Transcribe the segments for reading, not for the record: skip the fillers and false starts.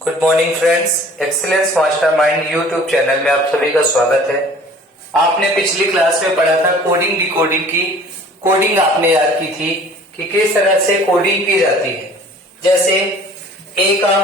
Good morning friends, excellence mastermind YouTube channel में आप सभी का स्वागत है। आपने पिछली क्लास में पढ़ा था कोडिंग डिकोडिंग की। कोडिंग आपने याद की थी कि किस तरह से कोडिंग की जाती है। जैसे ए का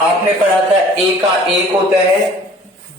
आपने पढ़ा था, ए का 1 होता है,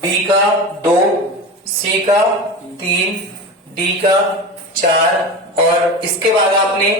बी का 2, सी का 3, डी का 4 और इसके बाद आपने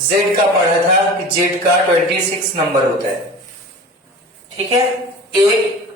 जेड का पढ़ा था कि जेड का 26 नंबर होता है। ठीक है, एक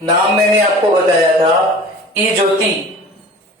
नाम मैंने आपको बताया था ई ज्योति,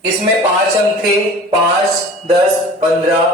इसमें 5 अंक थे, 5, 10, 15,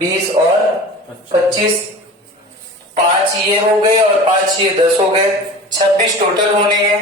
20 और 25। 5 ये हो गए और 5 ये 10 हो गए, 26 टोटल होने हैं।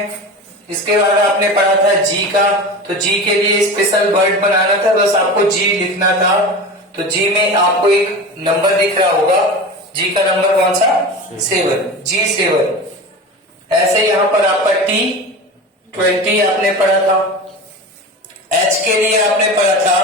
इसके बाद आपने पढ़ा था जी का, तो जी के लिए स्पेशल वर्ड बनाना था, बस आपको जी लिखना था। तो जी में आपको एक नंबर दिख रहा होगा, जी का नंबर कौन सा? 7, G7। ऐसे यहां पर आपका T20 आपने पढ़ा था। H के लिए आपने पढ़ा था,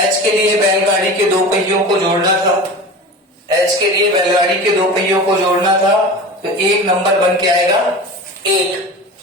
H के लिए बैलगाड़ी के 2 पहियों को जोड़ना था। H के लिए बैलगाड़ी के 2 पहियों को जोड़ना था, तो एक नंबर बन के आएगा 8।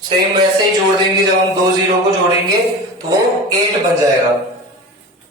सेम वैसे ही जोड़ देंगे, जब हम 2 0 को जोड़ेंगे तो वो 8 बन जाएगा।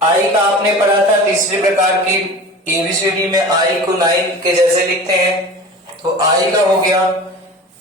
I का आपने पढ़ा था, तीसरे प्रकार की ABCD में I को 9 के जैसे लिखते हैं, तो I का हो गया।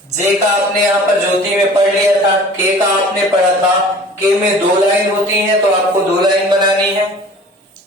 जे का आपने यहाँ पर ज्योति में पढ़ लिया था। के का आपने पढ़ा था, के में 2 लाइन होती है तो आपको 2 लाइन बनानी है,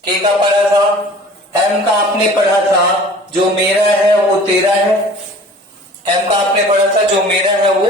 के का पढ़ा था। एम का आपने पढ़ा था, जो मेरा है वो तेरा है। एम का आपने पढ़ा था, जो मेरा है वो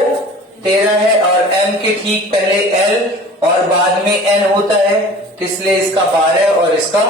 तेरा है, और एम के ठीक पहले एल और बाद में एन होता है, तो इसलिए इसका 12 और इसका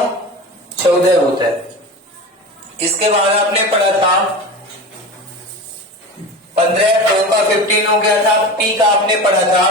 14 होता है। इसके बाद आपने पढ़ा था 15, 2 का 15 हो गया था। पी का आपने पढ़ा था,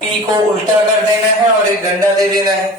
पी को उल्टा कर देना है और एक डंडा दे देना है।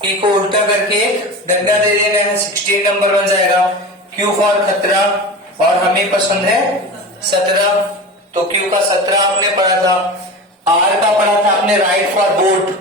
पी को उल्टा करके एक डंडा दे देना है, 16 नंबर बन जाएगा। क्यू फॉर खतरा, और हमें पसंद है 17, तो क्यू का 17 आपने पढ़ा था। आर का पढ़ा था आपने, right for boat,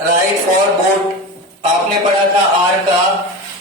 right for boat आपने पढ़ा था। आर का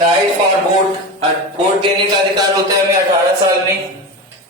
राइट फॉर बोट, बोट देने का अधिकार होता है हमें 18 साल में,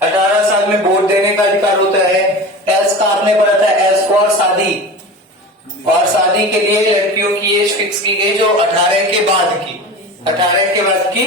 18 साल में वोट देने का अधिकार होता है। एस का आपने पढ़ा था, एस फॉर शादी, और शादी के लिए लड़कियों की एज फिक्स की गई जो 18 के बाद की, 18 के बाद की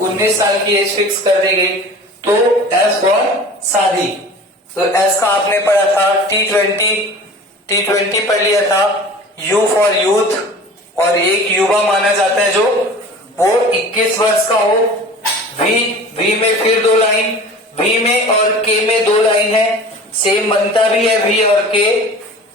19 साल की एज फिक्स कर दी गई, तो एस फॉर शादी। तो एस का आपने पढ़ा था। T20 पढ़ लिया था। यू फॉर यूथ, और एक युवा माना जाता है जो वो 21 वर्ष का हो। वी में फिर 2 लाइन, वी में और के में 2 लाइन है, सेम बनता भी है वी और के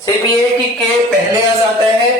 से भी है कि के पहले आ जाता है,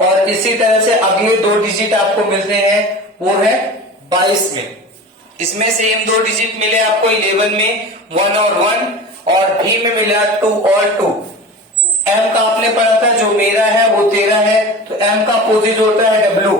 और इसी तरह से अगले 2 डिजिट आपको मिलते हैं, वो है 22 में। इसमें सेम 2 डिजिट मिले आपको 11 में, 1 और 1, और भी में मिला 2 और 2। एम का आपने पढ़ा था, जो मेरा है वो तेरा है, तो एम का अपोजिट होता है W,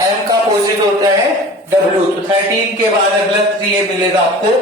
एम का अपोजिट होता है W, तो 13 के बाद अगला 3 मिलेगा आपको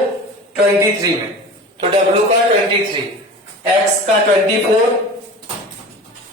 23 में, तो W का 23, X का 24,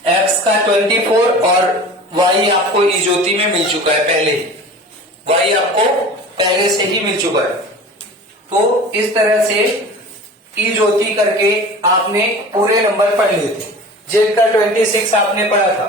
X का 24, और Y आपको इस ज्योति में मिल चुका है पहले ही, Y आपको पहले से ही मिल चुका है। तो इस तरह से ई ज्योति करके आपने पूरे नंबर पढ़ लिए थे। जेड का 26 आपने पढ़ा था।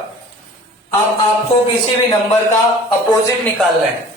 अब आपको किसी भी नंबर का अपोजिट निकालना है।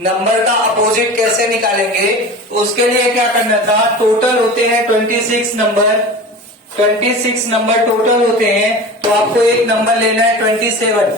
नंबर का अपोजिट कैसे निकालेंगे, उसके लिए क्या करना था, टोटल होते हैं 26 नंबर, 26 नंबर टोटल होते हैं, तो आपको एक नंबर लेना है 27।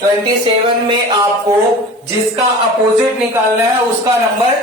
27 में आपको जिसका अपोजिट निकालना है उसका नंबर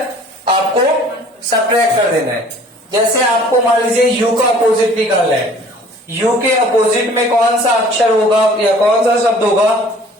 आपको सब्ट्रैक्ट कर देना है। जैसे आपको मान लीजिए यू का अपोजिट निकालना है, यू के अपोजिट में कौन सा अक्षर होगा या कौन सा शब्द होगा,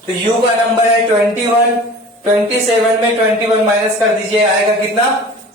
तो यू का नंबर है 21, 27 में 21 माइनस कर दीजिए, आएगा कितना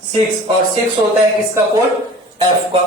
6, और 6 होता है किसका कोड, एफ का,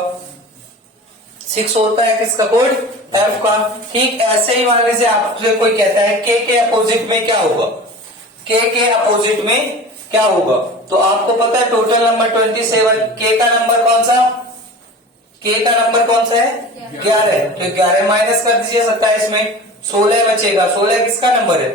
6 होता है किसका कोड, एफ का। ठीक ऐसे ही मान लीजिए आपसे कोई कहता है के अपोजिट में क्या होगा, के अपोजिट में क्या होगा, तो आपको पता है टोटल नंबर 27, के का नंबर कौन सा, के का नंबर कौन सा है 11, तो 11 माइनस कर दीजिए 27 में, 16 बचेगा। 16 किसका नंबर है,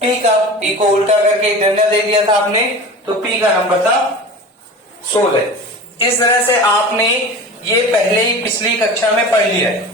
पी का, पी को उल्टा करके एक डंडा दे दिया था आपने, तो पी का नंबर था 16। इस तरह से आपने ये पहले ही पिछली कक्षा में पढ़ लिया है।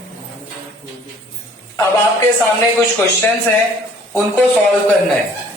अब आपके सामने कुछ क्वेश्चंस हैं, उनको सॉल्व करना है।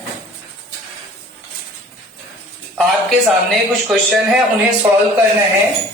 आपके सामने कुछ क्वेश्चन है, उन्हें सॉल्व करना है।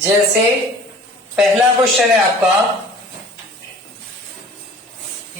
जैसे पहला क्वेश्चन है आपका,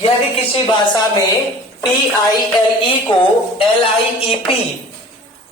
यदि किसी भाषा में PILE को LIEP,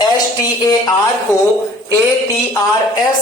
STAR को ATRS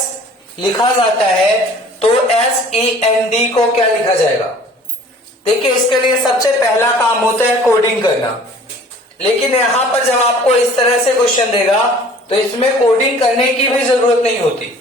लिखा जाता है तो SEND को क्या लिखा जाएगा? देखिए, इसके लिए सबसे पहला काम होता है कोडिंग करना, लेकिन यहां पर जब आपको इस तरह से क्वेश्चन देगा तो इसमें कोडिंग करने की भी जरूरत नहीं होती।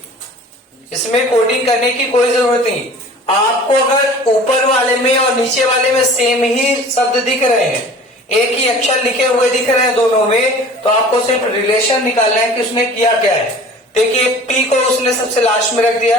इसमें कोडिंग करने की कोई जरूरत नहीं। आपको अगर ऊपर वाले में और नीचे वाले में सेम ही शब्द दिख रहे हैं, एक ही अक्षर लिखे हुए दिख रहे हैं दोनों में, तो आपको सिर्फ रिलेशन निकालना है कि उसने किया क्या है। देखिए, P को उसने सबसे लास्ट में रख दिया,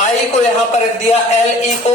I को यहां पर रख दिया, LE को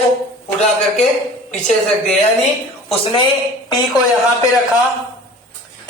उठा करके पीछे से रख दिया, यानी उसने P को यहां पे रखा,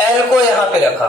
L को यहां पे रखा,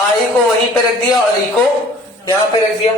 I को वहीं पे रख दिया और E को यहां पे रख दिया।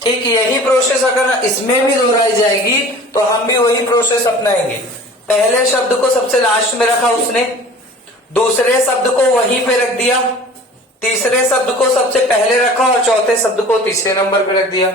ठीक, यही प्रोसेस अगर इसमें भी दोहराई जाएगी तो हम भी वही प्रोसेस अपनाएंगे। पहले शब्द को सबसे लास्ट में रखा उसने, दूसरे शब्द को वहीं पे रख दिया, तीसरे शब्द को सबसे पहले रखा और चौथे शब्द को तीसरे नंबर पे रख दिया।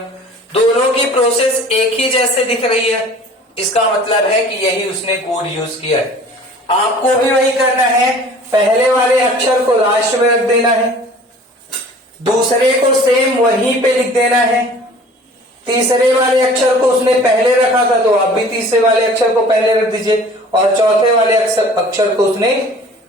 दोनों की प्रोसेस एक ही जैसे दिख रही है, इसका मतलब है कि यही उसने कोड यूज किया है। आपको भी वही करना है, पहले वाले अक्षर को लास्ट में रख देना है, दूसरे को सेम वहीं पे लिख देना है, तीसरे वाले अक्षर को उसने पहले रखा था तो आप भी तीसरे वाले अक्षर को पहले रख दीजिए, और चौथे वाले अक्षर को उसने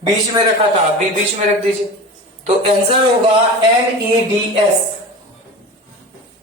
बीच में रखा था, आप भी बीच में रख दीजिए। तो आंसर होगा NEDS।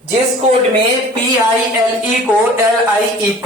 जिस कोड में PILE को LIEP,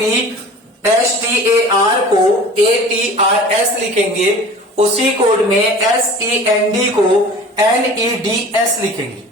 STAR को ATRS लिखेंगे, उसी कोड में SEND को NEDS लिखेंगे।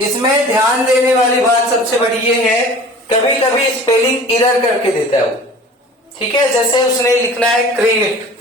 इसमें ध्यान देने वाली बात सबसे बड़ी ये है, कभी कभी स्पेलिंग एरर करके देता है वो। ठीक है, जैसे उसने लिखना है क्रिएट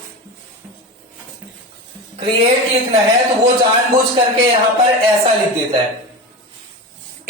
लिखना है तो वो जानबूझ करके यहां पर ऐसा लिख देता है,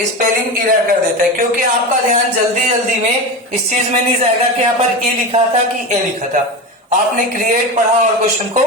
स्पेलिंग एरर कर देता है, क्योंकि आपका ध्यान जल्दी जल्दी में इस चीज में नहीं जाएगा कि यहाँ पर E लिखा था कि A लिखा था। आपने क्रिएट पढ़ा और क्वेश्चन को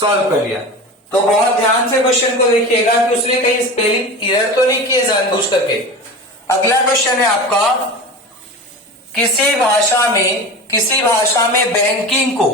सॉल्व कर लिया। तो बहुत ध्यान से क्वेश्चन को देखिएगा कि उसने कहीं स्पेलिंग एरर तो नहीं किए जानबूझ करके। अगला क्वेश्चन है आपका, किसी भाषा में बैंकिंग को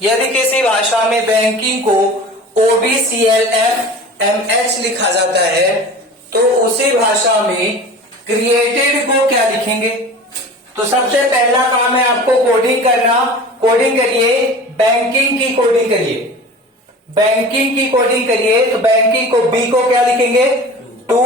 यदि किसी भाषा में बैंकिंग को OBCLFMH लिखा जाता है तो उसी भाषा में क्रिएटेड को क्या लिखेंगे? तो सबसे पहला काम है आपको कोडिंग करना। कोडिंग करिए, बैंकिंग की कोडिंग करिए, तो बैंकिंग को B को क्या लिखेंगे? 2,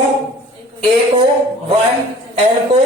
A को 1, L को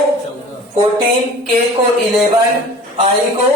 14, K को 11, I को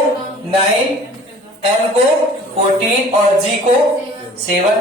9, M को 14 और G को 7।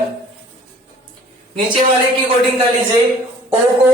नीचे वाले की कोडिंग कर लीजिए, O को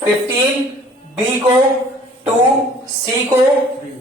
15, B को 2, C को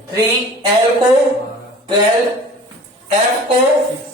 3, L को 12, F को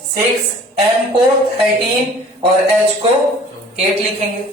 6, M को 13 और H को 8 लिखेंगे।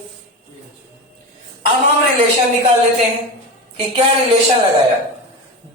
अब हम रिलेशन निकाल लेते हैं कि क्या रिलेशन लगाया।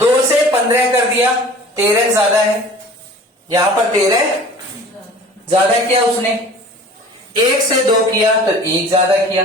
2 से 15 कर दिया, 13 ज्यादा है, यहां पर 13 ज्यादा किया उसने। 1 से 2 किया तो 1 ज्यादा किया।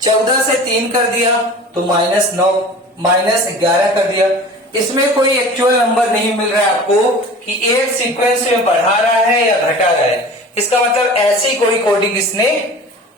14 से 3 कर दिया तो -11 कर दिया। इसमें कोई एक्चुअल नंबर नहीं मिल रहा है आपको कि एक सीक्वेंस में बढ़ा रहा है या घटा रहा है। इसका मतलब ऐसी कोई कोडिंग इसने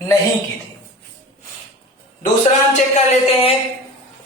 नहीं की थी। दूसरा हम चेक कर लेते हैं,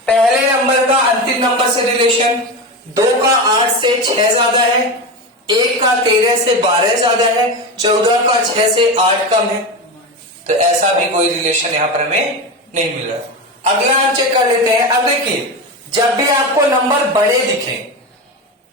पहले नंबर का अंतिम नंबर से रिलेशन। 2 का 8 से 6 ज्यादा है, 1 का 13 से 12 ज्यादा है, 14 का 6 से 8 कम है। तो ऐसा भी कोई रिलेशन यहां पर हमें नहीं मिल रहा। अगला हम चेक कर लेते हैं। अब देखिए, जब भी आपको नंबर बड़े दिखे,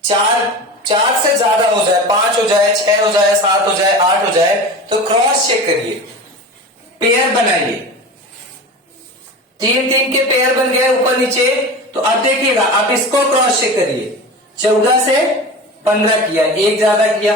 4 से ज्यादा हो जाए, 5 हो जाए, 6 हो जाए, 7 हो जाए, 8 हो जाए, तो क्रॉस चेक करिए, पेयर बनाइए। 3 के पेयर बन गए ऊपर नीचे। तो अब देखिएगा, आप इसको क्रॉस चेक करिए, 14 से 15 किया, एक ज्यादा किया।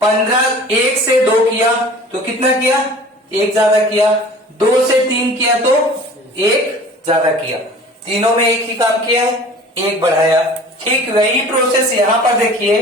15 1 से 2 किया तो कितना किया, एक ज्यादा किया। 2 से 3 किया तो एक ज्यादा किया। तीनों में एक ही काम किया है, एक बढ़ाया। ठीक वही प्रोसेस यहां पर देखिए,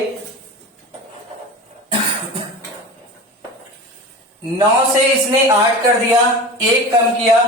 9 से इसने 8 कर दिया, एक कम किया।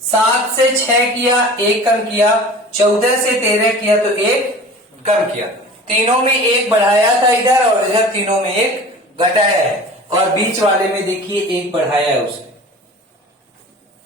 7 से 6 किया, एक कम किया। 14 से 13 किया तो एक कम किया। तीनों में एक बढ़ाया था इधर, और इधर तीनों में एक घटाया है। और बीच वाले में देखिए एक बढ़ाया है उसने,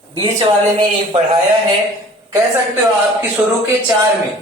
बीच वाले में एक बढ़ाया है। कह सकते हो आपकी शुरू के 4 में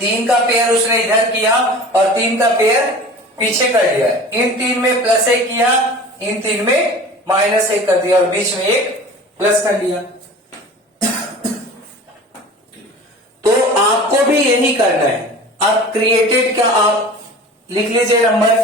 3 का पेयर उसने इधर किया और 3 का पेयर पीछे कर दिया। इन 3 में +1 किया, इन 3 में -1 कर दिया और बीच में एक प्लस कर लिया। तो आपको भी यही करना है। अब क्रिएटेड क्या आप लिख लीजिए, नंबर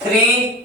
3,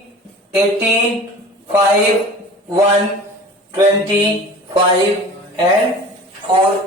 18, 5, 1, 25 एंड 4।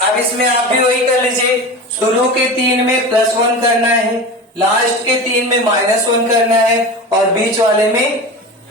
अब इसमें आप भी वही कर लीजिए, शुरू के 3 में +1 करना है, लास्ट के 3 में -1 करना है और बीच वाले में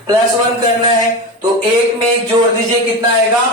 +1 करना है। तो एक में एक जोड़ दीजिए, कितना आएगा,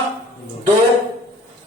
2।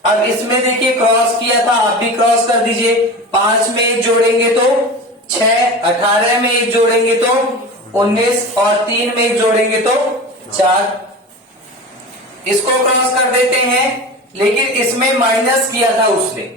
अब इसमें देखिए क्रॉस किया था, आप भी क्रॉस कर दीजिए। 5 में एक जोड़ेंगे तो 6, 18 में एक जोड़ेंगे तो 19 और 3 में एक जोड़ेंगे तो 4। इसको क्रॉस कर देते हैं, लेकिन इसमें माइनस किया था उसने,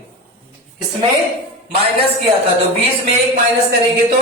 इसमें माइनस किया था तो 20 में एक माइनस करेंगे तो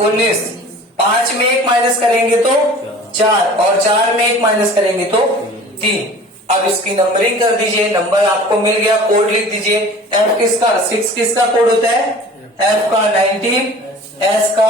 19, 5 में एक माइनस करेंगे तो 4 और 4 में एक माइनस करेंगे तो 3। अब इसकी नंबरिंग कर दीजिए, नंबर आपको मिल गया, कोड लिख दीजिए। F किसका 6 किसका कोड होता है, F का 19, S का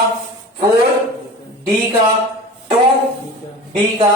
4, D का 2, B का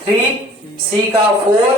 3, C का 4,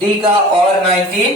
D का और 19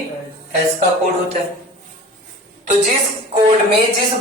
S का कोड होता है। तो जिस कोड में, जिस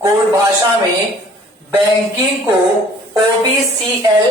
कोड भाषा में बैंकिंग को OBCL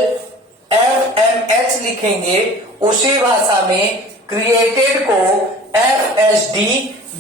FMH लिखेंगे, उसी भाषा में क्रिएटेड को FHD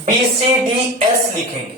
BCDS लिखेंगे।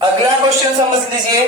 अगला क्वेश्चन समझ लीजिए,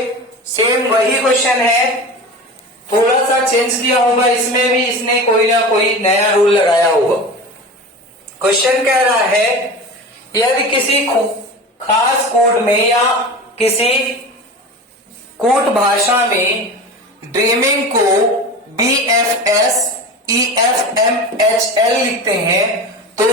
सेम वही क्वेश्चन है, थोड़ा सा चेंज किया होगा इसमें भी, इसने कोई ना कोई नया रूल लगाया होगा। क्वेश्चन कह रहा है, यदि किसी खास कोड में या किसी कोड भाषा में ड्रीमिंग को BFS EFMHL लिखते हैं तो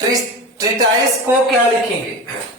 ट्रीटाइज को क्या लिखेंगे,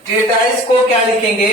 ट्रीटाइज को क्या लिखेंगे।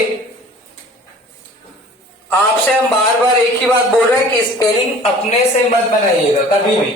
आपसे हम बार बार एक ही बात बोल रहे हैं कि स्पेलिंग अपने से मत बनाइएगा कभी भी।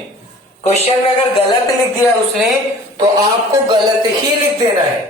क्वेश्चन में अगर गलत लिख दिया उसने तो आपको गलत ही लिख देना है।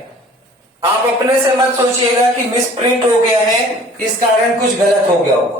आप अपने से मत सोचिएगा कि मिसप्रिंट हो गया है, इस कारण कुछ गलत हो गया होगा।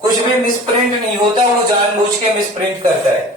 कुछ भी मिसप्रिंट नहीं होता, वो जानबूझ के मिसप्रिंट करता है।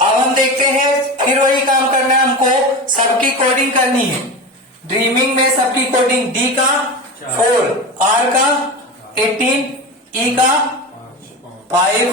अब हम देखते हैं, फिर वही काम करना है हमको, सबकी कोडिंग करनी है। ड्रीमिंग में सबकी कोडिंग, D का 4, R का 18, E का 5,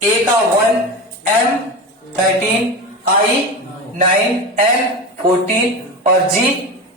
A का 1, M 13, I 9, N 14 और G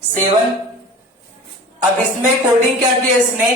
7। अब इसमें कोडिंग क्या की है इसने,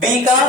B का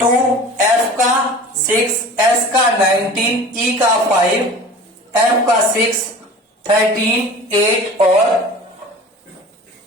2, F का 6, S का 19, E का 5, F का 6, 13, 8 और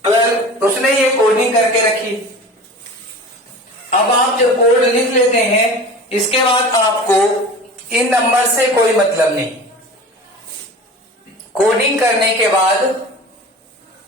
12। उसने ये कोडिंग करके रखी। अब आप जब कोड लिख लेते हैं, इसके बाद आपको इन नंबर से कोई मतलब नहीं। कोडिंग करने के बाद,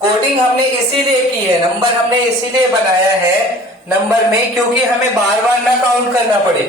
कोडिंग हमने इसीलिए की है, नंबर हमने इसीलिए बनाया है नंबर में, क्योंकि हमें बार बार ना काउंट करना पड़े।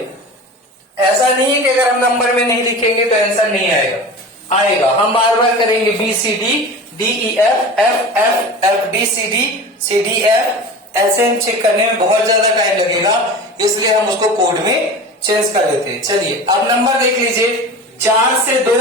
ऐसा नहीं है कि अगर हम नंबर में नहीं लिखेंगे तो आंसर नहीं आएगा, आएगा। हम बार बार करेंगे BCD DEF FF FDCD CDF, ऐसे हम चेक करने में बहुत ज्यादा टाइम लगेगा, इसलिए हम उसको कोड में चेंज कर लेते हैं। चलिए अब नंबर देख लीजिए, 4 से 2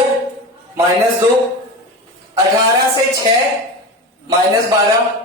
-2, 18 से 6 -12,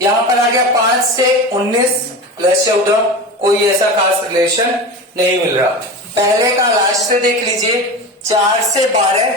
यहां पर आ गया 5 से 19 +14। कोई ऐसा खास रिलेशन नहीं मिल रहा। पहले का लास्ट से देख लीजिए, 4 से 12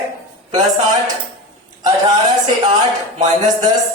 +8, 18 से 8 -10,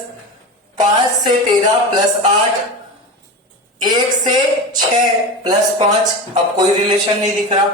5 से 13 प्लस 8, 1 से 6 प्लस 5। अब कोई रिलेशन नहीं दिख रहा।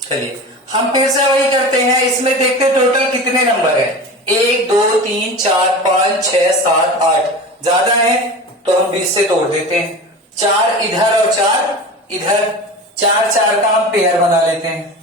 चलिए हम फिर से वही करते हैं, इसमें देखते टोटल कितने नंबर है। 1 2 3 4 5 6 7 8, ज्यादा है तो हम 20 से तोड़ देते हैं। 4 इधर और 4 इधर, 4 4 का हम पेयर बना लेते हैं।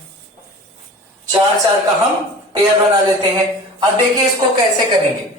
4 4 का हम पेयर बना लेते हैं। अब देखिए इसको कैसे करेंगे।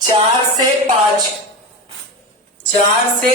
4 से 5, 4 से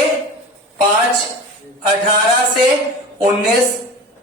5, 18 से 19,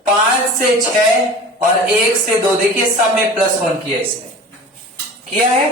5 से 6 और 1 से 2। देखिए सब में +1 किया, इसने किया है।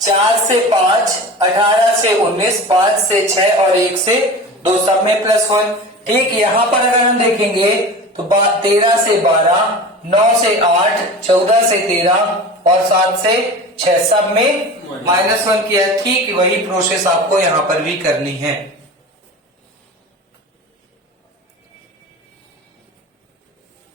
4 से 5, 18 से 19, 5 से 6 और 1 से 2, सब में +1। ठीक, यहां पर अगर हम देखेंगे तो 13 से 12, 9 से 8, 14 से 13 और 7 से 6, सब में -1 किया है। ठीक वही प्रोसेस आपको यहां पर भी करनी है।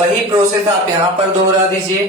वही प्रोसेस आप यहां पर दोहरा दीजिए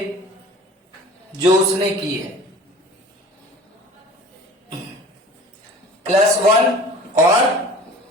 जो उसने की है। +1 और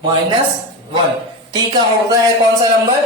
-1। टी का होता है कौन सा नंबर?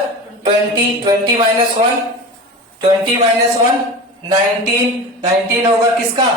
20, 20 - 1, 20 - 1 19, 19 होगा किसका?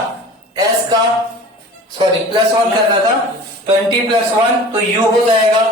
एस का। सॉरी +1 करना था। 20 + 1 तो यू हो जाएगा।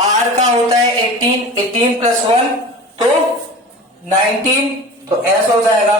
आर का होता है 18, 18 + 1 तो 19 तो एस हो जाएगा।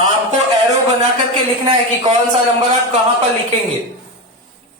आपको एरो बना करके लिखना है कि कौन सा नंबर आप कहां पर लिखेंगे।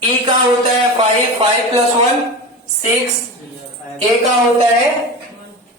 ई का होता है 5, 5 + 1 6, ए का होता है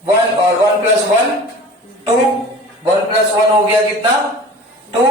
1 और 1 + 1 2, 1 + 1 हो गया कितना? 2।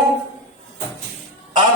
अब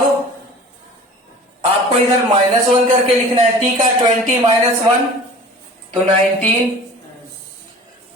आपको इधर -1 करके लिखना है। टी का 20 - 1 तो 19।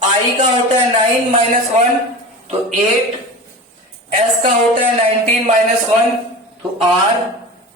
आई का होता है 9 - 1 तो 8। एस का होता है 19 - 1 तो आर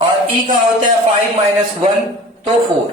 और ई का होता है 5 - 1 तो 4।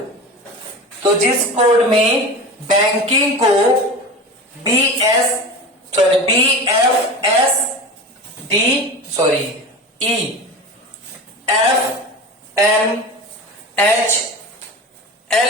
तो जिस कोड में बैंकिंग को BFSDEFMHL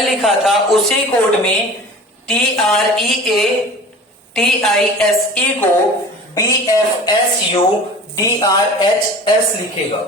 लिखा था, उसी कोड में TREATISE को BFSUDRHS लिखेगा।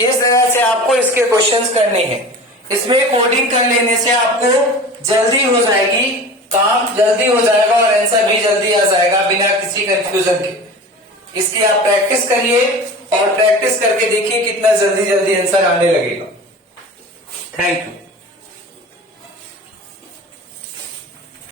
इस तरह से आपको इसके क्वेश्चंस करने हैं। इसमें कोडिंग कर लेने से आपको जल्दी हो जाएगी, काम जल्दी हो जाएगा और आंसर भी जल्दी आ जाएगा बिना किसी कंफ्यूजन के। इसकी आप प्रैक्टिस करिए और प्रैक्टिस करके देखिए कितना जल्दी जल्दी आंसर आने लगेगा। Thank you.